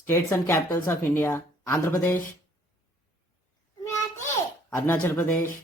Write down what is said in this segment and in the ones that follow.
States and capitals of India: Andhra Pradesh, Arunachal Pradesh,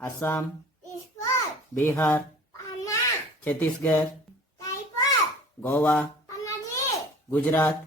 Assam, Bihar, Chhattisgarh, Goa, Gujarat,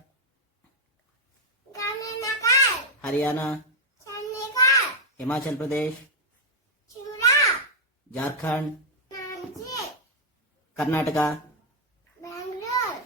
Haryana, Himachal Pradesh, Jharkhand, Karnataka,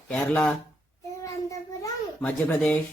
Kerala, Madhya Pradesh,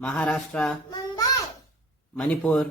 Maharashtra, Manipur,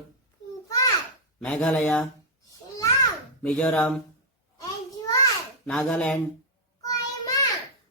Meghalaya, Mizoram, Nagaland,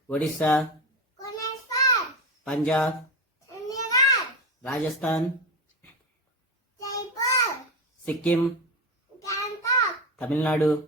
Odisha, Punjab, Rajasthan, Sikkim, Tamil Nadu,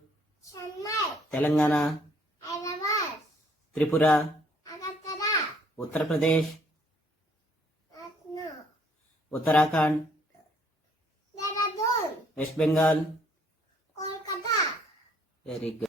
Telangana, Tripura, Uttar Pradesh, Uttarakhand, West Bengal. Very good.